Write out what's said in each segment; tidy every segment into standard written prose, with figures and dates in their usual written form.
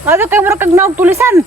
Ano kayo mura kag naog tulisan?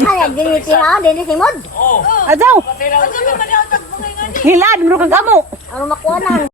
Ay, diniti ha, diniti mod. Adaw. Hilad mura kag amo. Ano makuanan?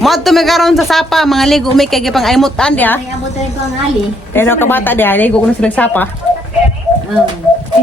Mod to karon sa sapa, mga ligo may kay pang aymutan dia. Ay, abot rin ko ang ali. Kaya ka bata dia, ligo ko na sila sapa.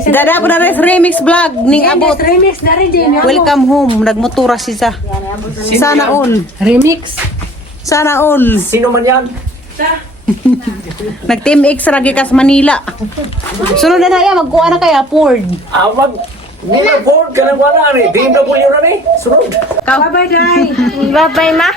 Dada po na rin remix vlog ning abot. Remix na rin din. Welcome home, nagmotora siya. Sana all. Remix. Sana all. Sino man yan? Nag-team X ragi kas Manila. Sunod na ya magkuha na kaya Ford. Awag. Hindi na board ka nang wala ni. BMW na ni. Sunod. Bye-bye, Day. Bye-bye, ma.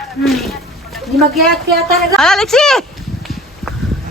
Di magkiyat-kiyata na. Hala, Lexi!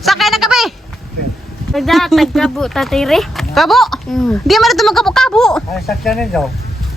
Sakay na kami! Nagdatag ka po, tatiri. Kabo! Di man ito magkabo-kabo! Ay, sakyanin daw.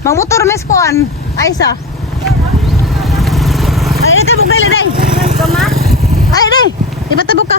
Magmotor mes kuan. Ay, isa. Ay, ito buk dali, day. Ay, day. Iba tabok ka.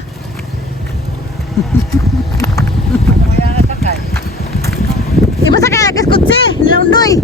Iba sakay, kas kutsi. Nilaundoy.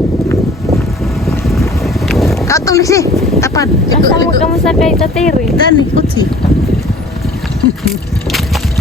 Katong Lexi. Tapan. Kamu sa kay tatiri. Dan, kutsi.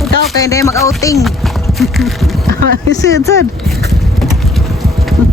Ikaw kayo na yung mag-outing. Sud.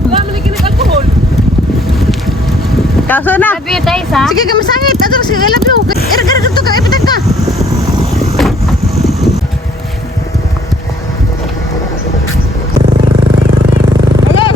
Wala mo na kinag-alcohol. Kaso na. Sabi tayo sa? Sige, kamasangit. Ato, sige, I love you. Irag-irag ito ka, ipitan ka. Ayan.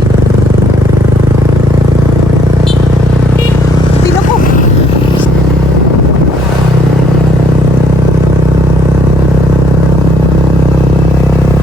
Tino po.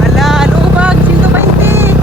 Ala, lubag, 120.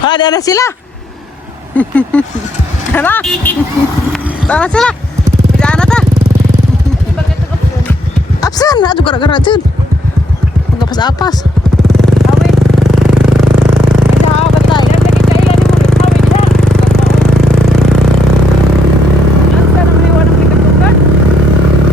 Ada na sila. Tara. Tara sila. Bidaan na ta. Absen. Aduh gara-gara dyan. Magapas-apas. Awit. Ada betul.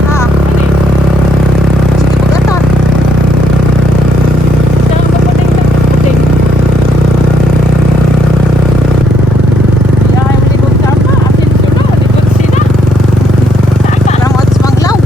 Ah. Situ Pagatan. Alam mo, atas Manglaw.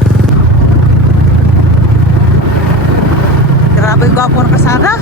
Grabe yung gwapo ng kasara.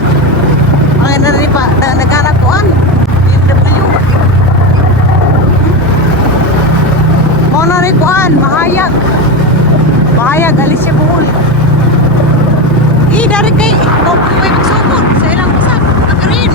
Ang ina rin pa, nagkarapuan. BMW. Mga na rin kuan, mahayag. Mahayag, alis siya buhol. Dari kay, ikaw po may magsugod sa ilang usap. Nakarin.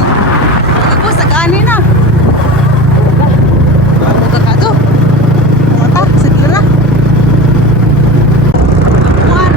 Pag-ibos, nag-ani na. Buka ka to. Mata, sagla na. Kuan.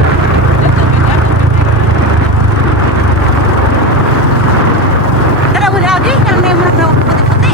Kada mo lagi, kada may mga daw puti-puti.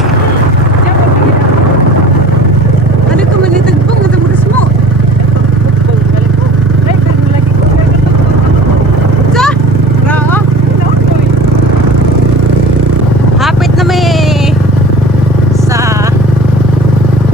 Ano ko manitagbong, ito mo mo. Sa? Rao? Hapit na may sa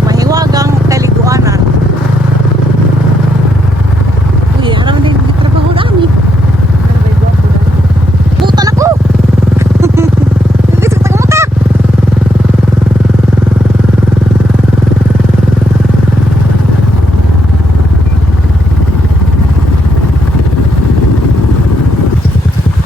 mahiwagang kaliguanan. Uy, alam din yung trabaho namin. Puta na ko! Hindi sa tagamata!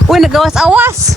Uy, nagawas-awas!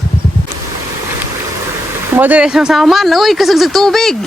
Moderate ng saman. Uy, kasagsag tubig!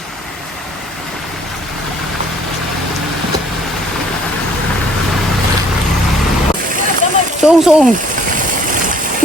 Suong-suong.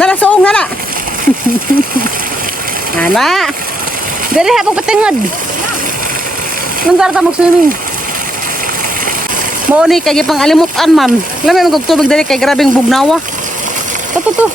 Nala, suong, nala. Nala. Dari hapong patingod. Nandara ta mag-swimming. Mauni kay pang alimutan man. Lamay magtubig dari kay grabing bugnawa. To.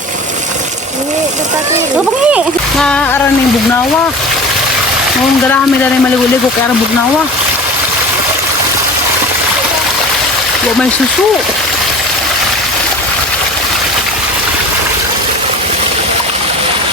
Oh, pangi. Aran ning bugnawa. Ang darami dari maligo-ligo kay aran bugnawa. Wa may susu.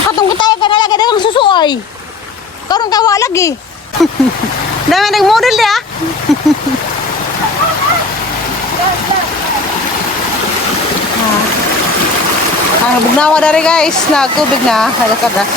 Katong kutaya ka na lagi dagang susu ay. Karon kawa lagi. Dami nag-model ya. Ang bugnawa dari guys, nagtubig na, halakagas.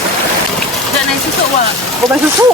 Diyan na Awa. O ba susu?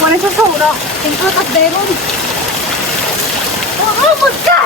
Wala susu, no? Tingkakat dahil. Oh, magka!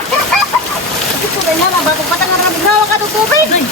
Ito ba na, bago pa tangan na bignawa ka ng tubig?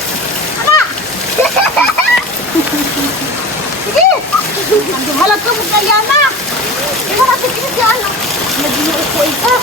Ama! Sige! Ang halag ka magka yan na! Hindi mo kasi kinigyan. Naging upo ito.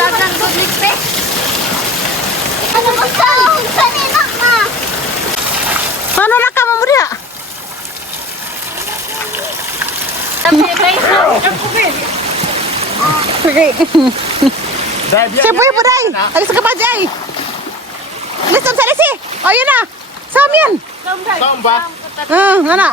Dagan ko ligpit. Ano ba sa? Saninak na! Paano na ka mo diha? Sige. Siya po yung buday. Alis ka pa, Jay. Alis ka sa lisi. O, yun na. Sam yan. Saan ba? Nga na.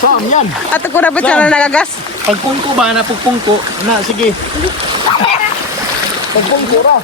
Saan yan? At ako na ba siya na nagagas? Pagpungko ba? Napugpungko? Na, sige. Pagpungko ra.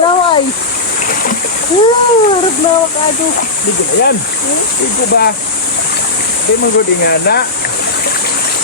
Naway. Harap na ka ito. Ligo na yan. Ligo ba? Di manggodi nga na.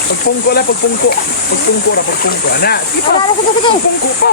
Pagpungko la, pagpungko. Pagpungko ra, pagpungko. Ana, sige pa. Pagpungko pa.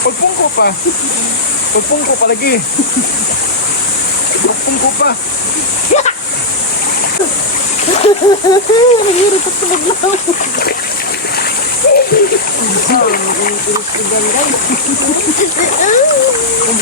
Pagpungko pa. Pagpungko pa lagi. Pagpungko pa.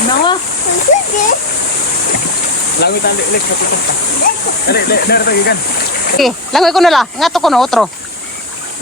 Nawa. Langit ang lilik na putok pa. Dali, dali, kan. Okay, langoy ko na la. Ngato ko na otro.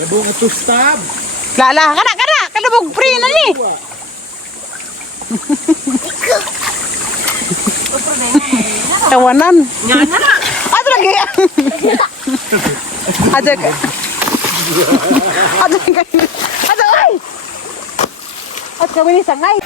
Yabo nga to stab. Lala, kana. Kalubog pre na ni. Tawanan. Ato lagi. Aja. Aja ay. At kami ni sangay.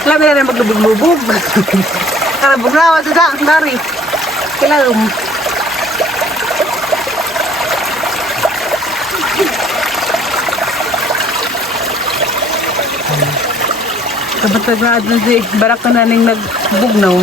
Labi na rin maglubog-lubog. Kalubog na, wala sa dari. Kailangan. Kapag na doon si barak na ning nagbugnaw.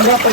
Wala na pa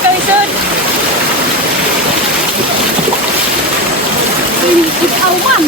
kami sud. Awan.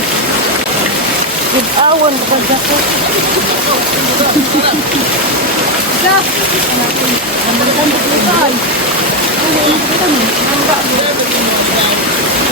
Awan pagka ko.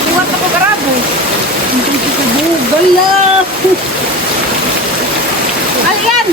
Iwan ako garabo. Bala. Alian.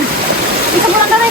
Isa mo lang kami.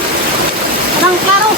Parang klaro.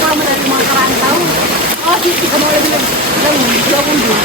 Sama na mga karaan tao. Oh, dito ka mo lang lawon din.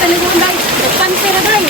Tani mo dai, panse na dai.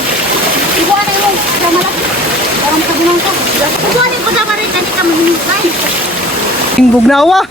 Ibo na yung kamala. Parang kagunang ka. Kukunin ko sa mari kani ka mahinisay. Tingbog na awa.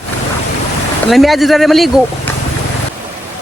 Lami aja dari maligo.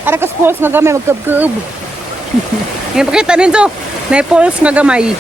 Ara ka sports nga gamay magkab-kab. Ngayon pakita ninyo. Na pulse nga gamay.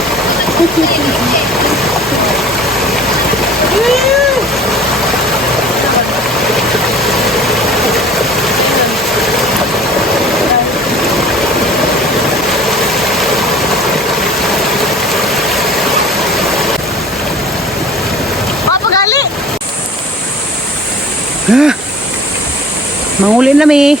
Manguli na mi.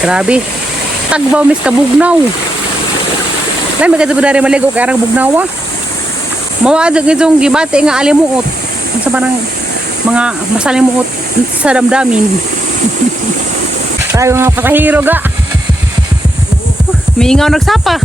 Grabe. Tagbaw mis kabugnaw. Lai maganda ba dari maligo kay arang bugnawa. Mawadag itong gibati nga alimuot. Sa parang mga masalimuot sa damdamin. Tayo nga patahiro ga. Mingaw nagsapa.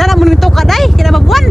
Dara mo nito ka day, kinababuan.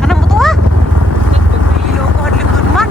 Ano mo to ha? Ilo ko hadlungan man.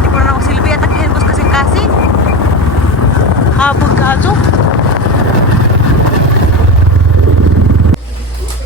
Di ko na ako silbi at akin bus kasing-kasing. Habog ka aso.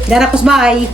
Dara kus bahay.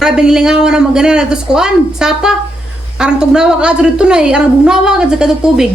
Grabe nilingawan na magana na tos kuan, sapa. Arang tugnawa ka ato dito na arang bugnawa ka sa kadug tubig.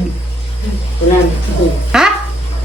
Ha?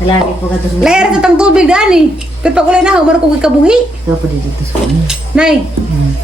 Lagi po ka ito. Layer sa tang tubig dani. Pero pag ulay na umaro ko kabuhi. Ito po dito sa kanya. Nay.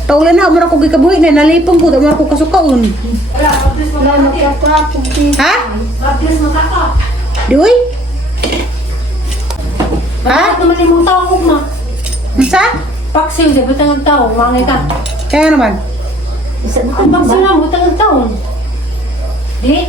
Pag ulay na umaro ko kabuhi na nalipong ko umaro ko kasukaon. Ha? Di uy? Ha? Naman yung tao ko ma. Isa? Paksil, di ba tangang tao? Mangay ka. Kaya naman. Paksil na, butang ang taon. Di?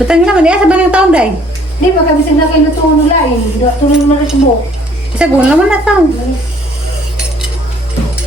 Batang naman, iya sa banang taong day. Di ba kami sing nakay lutuon nila eh. Tuloy naman rin mo. Isa gun naman na taong.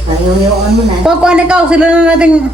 Ayaw-yawan mo na. Pag kuhan ikaw, sila na nating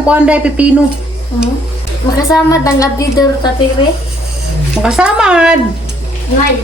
kuhan day, pipino. Makasama dangat dito tatire. Makasamad. Nay.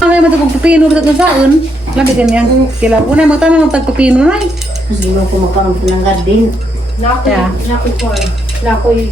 Ang ay matapag pipino sa saon. Labi ka niyang kila ko na magtanong ng tagpipino na eh. Mas ginawa ko makarang pinanggar din. Yeah. Nakoy ko eh. Nakoy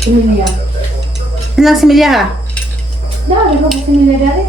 similya. Ilang similya ha? Dari ko similya dari.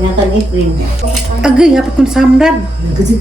Yang tagit rin. Agay, hapit ko sa hamdad. Kasi,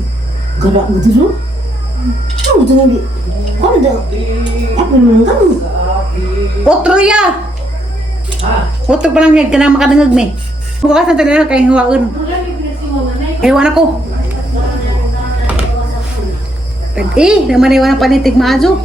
gara mo dito? Ano ito hindi? Ano ito? Apa naman kamu? Otro ya! Otro pa lang head ka na makadangag me. Bukas na talaga kay hiwaon. Ewan ako. Naman iwan ang panitig maazo.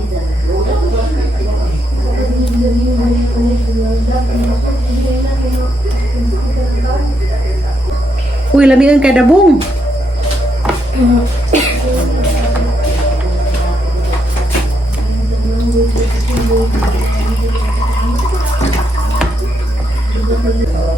Uy, lamigan kay dabong.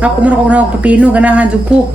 Ako mo na ako pipino, ganahan dyan po.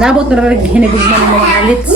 Nabot na rin hinigugman ng mga alits.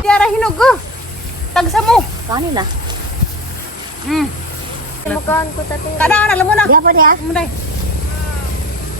Tiara hinog ko. Tagsa mo. Kanila. Makaan ko tatire. Kadaan, alam mo na. Di apa dia? Mo day.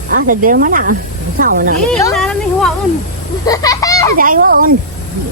Ah, nagdero man na. Sao na? Eh, ang nalang ni hiwaon. Ada aywaon.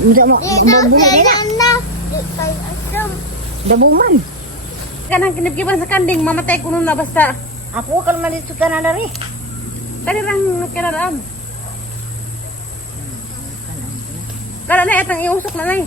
Muda mo. Bumuli na. Dabuman. Kanang kinipkipan sa kanding, mamatay ko nun na basta. Apo kalau malisut ka na dari. Tadi lang kinaraan. Kala na etang iusok na nay.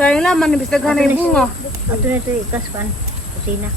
Sayang laman, nibis daghan na yung bunga. Ato na ito ikas kan. Kusina.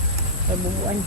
Ay bubuan.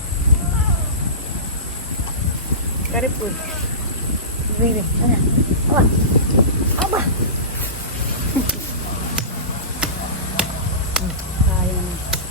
Karipun. Bili. Ano? Aba. Aba.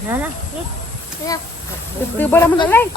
Nana, eh. Tubo naman na nay.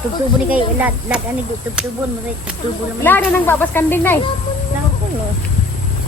Tugtubo ni kay lad ani tugtubo mo ray tugtubo naman. Lada nang babas kanding nay. Lang ko no.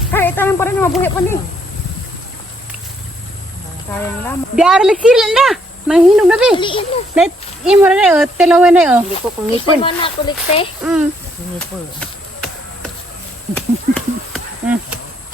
Kaya itanong pa rin mabuhi pa ni. Sayang laman. Di aralik sila na. Nanghinog na be. Net, imo na na, tilawan na Hindi ko kung ngipon. Mana kulikte? Ngipon.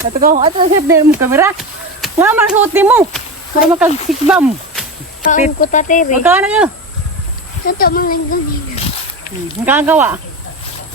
Ato ko, ato set na yung kamera. Nga man suot mo. Para makagsikbam. Kaon ko tatire. Magkano nyo? Ito mang langganin. Ang kagawa.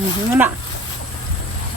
Ano na?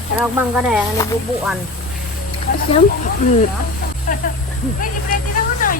Tawag man ka na yang nibubuan. Asam? Pwede pwede na hunay.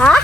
Ha?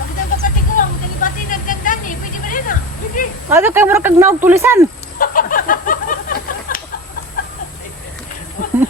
Pag ito pagkatiguan, mo talibati nagdandan eh. Pwede ba rin na? Pwede. Ano kayo mo kag naog tulisan?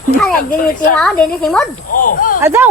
Ay, dili tira, dili simod. Adaw.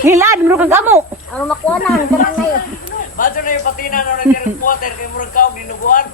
Hilad mo kag amo. Ano makuha na kanang ngayon. Bato na yung patina na nag-reporter kay murag kaong dinuguan.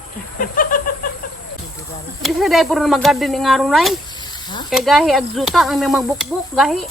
Di sa day puro mag-garden ng araw na Kay gahi ag juta ang may magbukbuk gahi.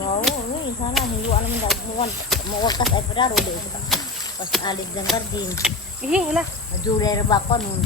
Wow, ni sana hindi alam mo muwan. Muwakas ay padaro di. Pas alid ng garden. Ihi ila. Adulay ra ba ko nun.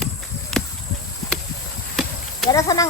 Yara sa nang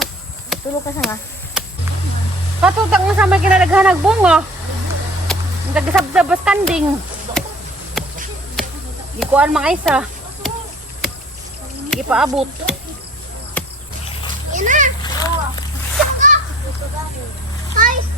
tulog ka sa nga. Katutak mo sa may kinalaghanag bunga. Ang tagisab-sab standing. Di ko ang mga isa. Di paabot. Yan na! Guys!